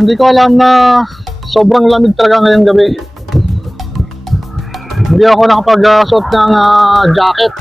Hindi ko alam na sobrang lamig talaga ngayong gabi. Hindi ako nakapag-suot ng jacket.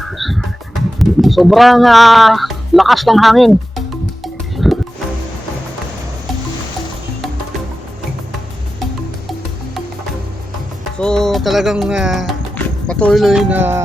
Sobrang lakas ng hangin. So talagang patuloy na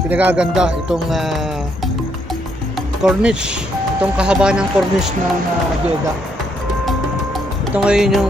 pinagaganda itong corniche, itong kahaba ng corniche ng Jeddah. Ito ngayon yung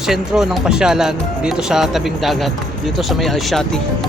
sentro ng pasyalan dito sa tabing dagat, dito sa may Al-Shati.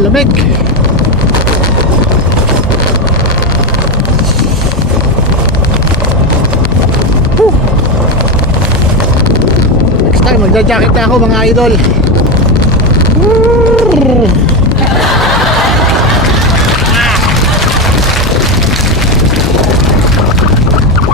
Lamig. Next time magja-jacket na ako mga idol.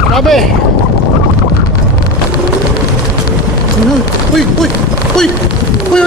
Grabe. Uy, uy, uy, uy, uy.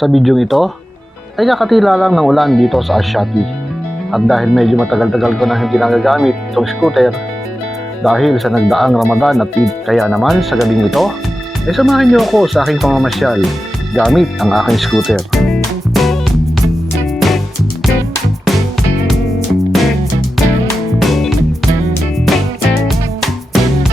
Sa bidyong ito ay nakatila lang ng ulan dito sa Al-Shati. At dahil medyo matagal-tagal ko na hindi nagagamit itong scooter dahil sa nagdaang Ramadan at Eid, kaya naman sa gabing ito ay samahan niyo ako sa aking pamamasyal gamit ang aking scooter.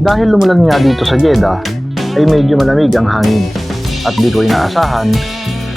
Dahil lumulan nga dito sa Jeddah, ay medyo malamig ang hangin. At di ko inaasahan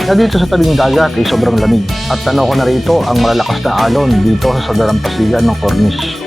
na dito sa tabing dagat ay sobrang lamig. At tanaw ko na rito ang malalakas na alon dito sa dalampasigan ng corniche.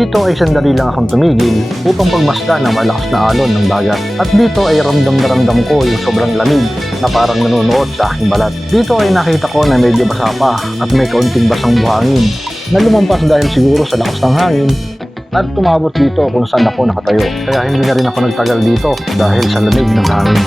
Dito ay sandali lang akong tumigil upang pagmasdan ng malakas na alon ng dagat. At dito ay ramdam na ramdam ko yung sobrang lamig na parang nanunuot sa aking balat. Dito ay nakita ko na medyo basa pa at may kaunting basang buhangin na lumampas dahil siguro sa lakas ng hangin at tumabot dito kung saan ako nakatayo. Kaya hindi na rin ako nagtagal dito dahil sa lamig ng hangin.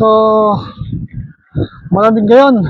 So, malamig ngayon.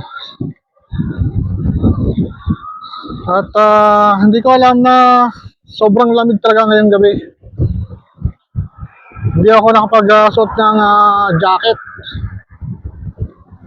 At hindi ko alam na sobrang lamig talaga ngayong gabi. Hindi ako nakapag-suot ng jacket.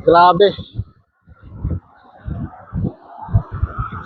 Grabe.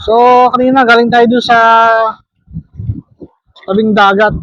So, kanina galing tayo dun sa tabing dagat.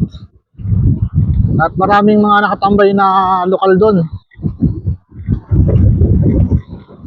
At maraming mga nakatambay na lokal doon.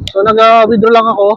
So nag-withdraw lang ako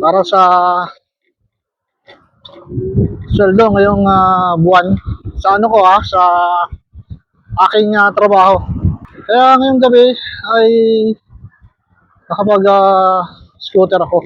para sa sweldo ngayong buwan sa ano ko sa aking trabaho. Kaya ngayong gabi ay nakapag scooter ako.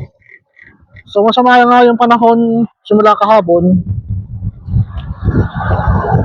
So masama nga yung panahon simula kahapon.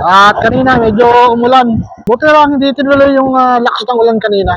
At kanina medyo umulan. Buti na lang hindi tinuloy yung lakas ng ulan kanina.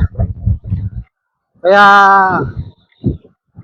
Kaya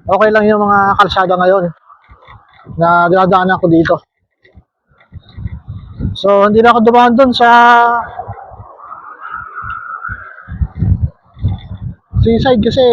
okay lang yung mga kalsada ngayon na dinadaanan ko dito. So hindi na ako dumaan doon sa seaside kasi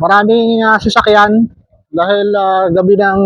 maraming sasakyan dahil gabi ng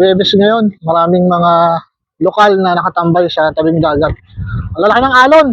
Huwebes ngayon. Maraming mga lokal na nakatambay sa tabing dagat. Ang lalaki ng alon.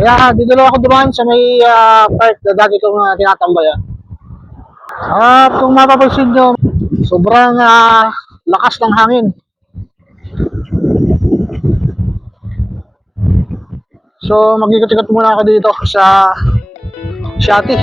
Kaya dito lang ako dumaan sa may park na dati kong tinatambayan. At kung mapapansin nyo, sobrang lakas ng hangin. So mag-ikot-ikot muna ako dito sa Shati.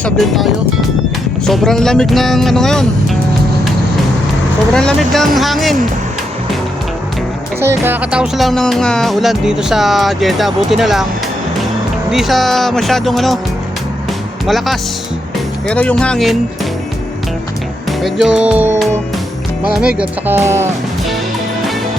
Update tayo. Sobrang lamig ng ano ngayon. Sobrang lamig ng hangin. Kasi kakatapos lang ng ulan dito sa Jeddah. Buti na lang hindi sa masyadong malakas. Pero yung hangin medyo malamig at saka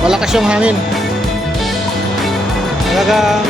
malakas yung hangin. Talagang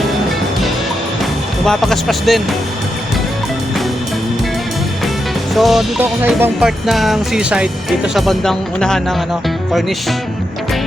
pumapagaspas din. So dito ako sa ibang part ng seaside, dito sa bandang unahan ng Corniche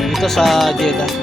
dito sa Jeddah.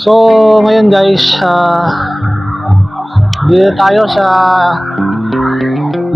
So, ngayon guys, dito tayo sa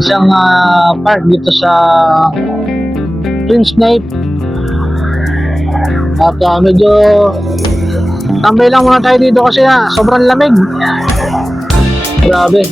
isang park dito sa Prince Knight. At medyo tambay lang muna tayo dito kasi sobrang lamig. Grabe.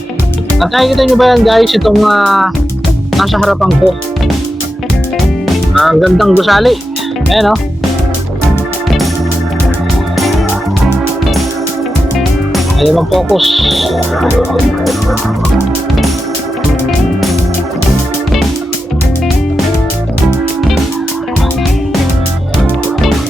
At nakikita nyo ba yan guys, itong nasa harapan ko. Ang gandang gusali. Ayan o. Ayaw mag-focus.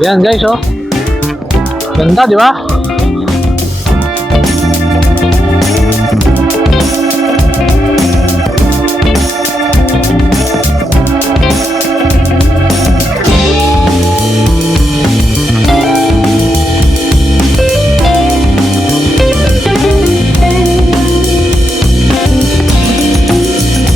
Ayan guys oh. Ganda di ba?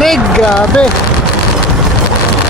Lamig, grabe.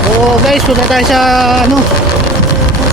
So guys, punta tayo sa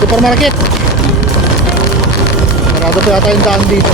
supermarket. Marado pa yata yung daan dito.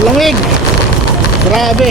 Lamig. Grabe.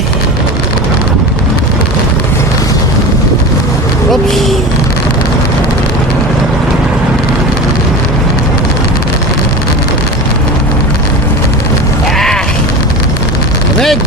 Oops. Lamig!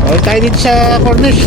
Okay tayo dito sa Cornish.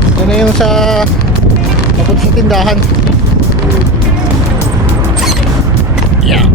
Ito na yung sa papunta sa tindahan. Yeah.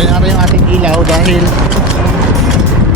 Kaya yung ating ilaw dahil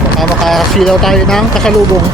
baka makasilaw tayo ng kasalubong.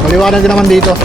Maliwanag naman dito.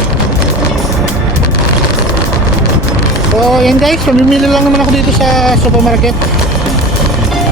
So yan guys, mamimili lang naman ako dito sa supermarket.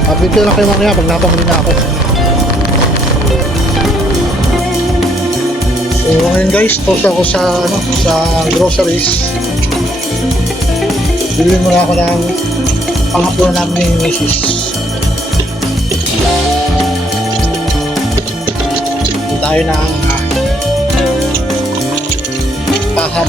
Update ko lang kayo mamaya pag napamili na ako. So ngayon guys, post ako sa groceries. Bilhin muna ako ng panghapunan namin ni Mrs. Tayo ng paham.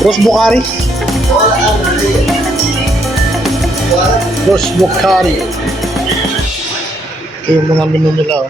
Rose Bukhari. Rose Bukhari. Ito yung mga menu nila.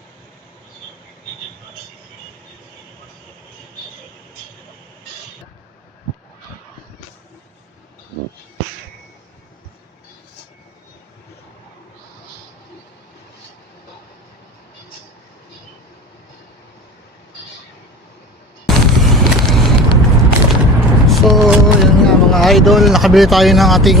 So, yan nga mga idol, nakabili tayo ng ating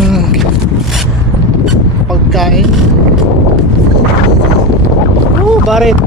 pagkain. Oh, barit.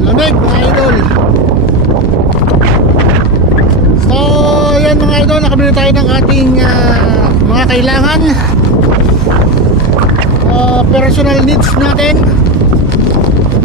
Lamig mga idol. So, yan mga idol, nakabili tayo ng ating mga kailangan. Personal needs natin.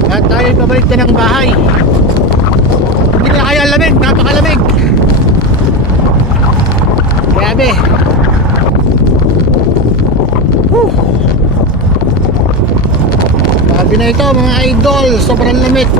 At tayo pabalik na ng bahay. Hindi na kaya lamig, napakalamig. Grabe. Grabe na ito mga idol, sobrang lamig.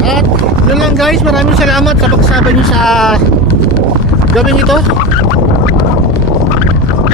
At yun lang guys, maraming salamat sa pagsabay nyo sa gawin ito.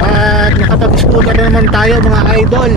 At nakapag-scooter na naman tayo mga idol.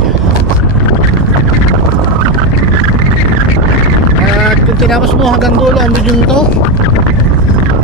At kung tinapos mo hanggang dulo ang video nito,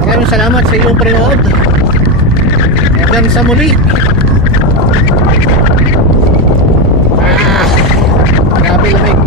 maraming salamat sa iyong panonood. Hanggang sa muli. Grabe lamig.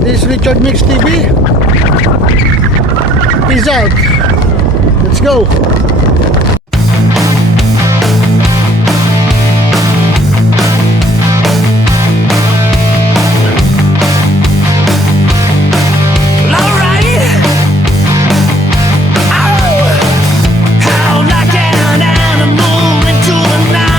This is Richard Mix TV. Peace out. Let's go.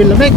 Lamig.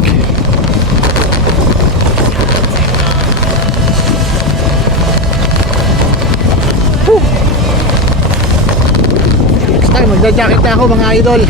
Next time magja-jacket na ako mga idol.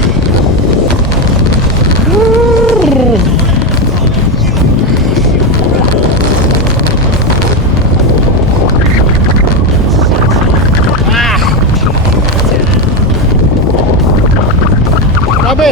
Grabe.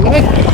Lamig.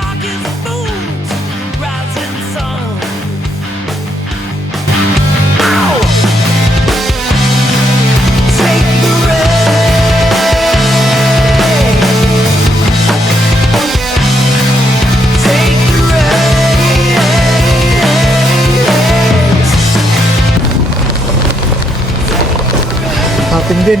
Atin din.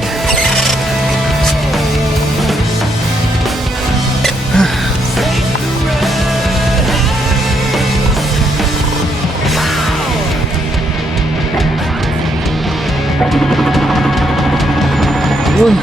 Yun.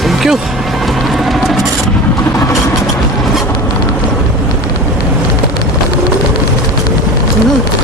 Thank you.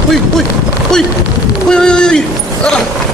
Uy! Uy! Uy! Uy! Uy! Uy! Ah!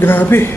Grabe.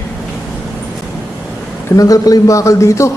Tinanggal pala yung bakal dito.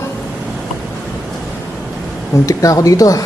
Muntik na ako dito ah.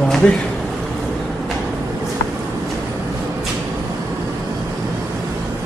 Grabe.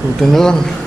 Buti na lang.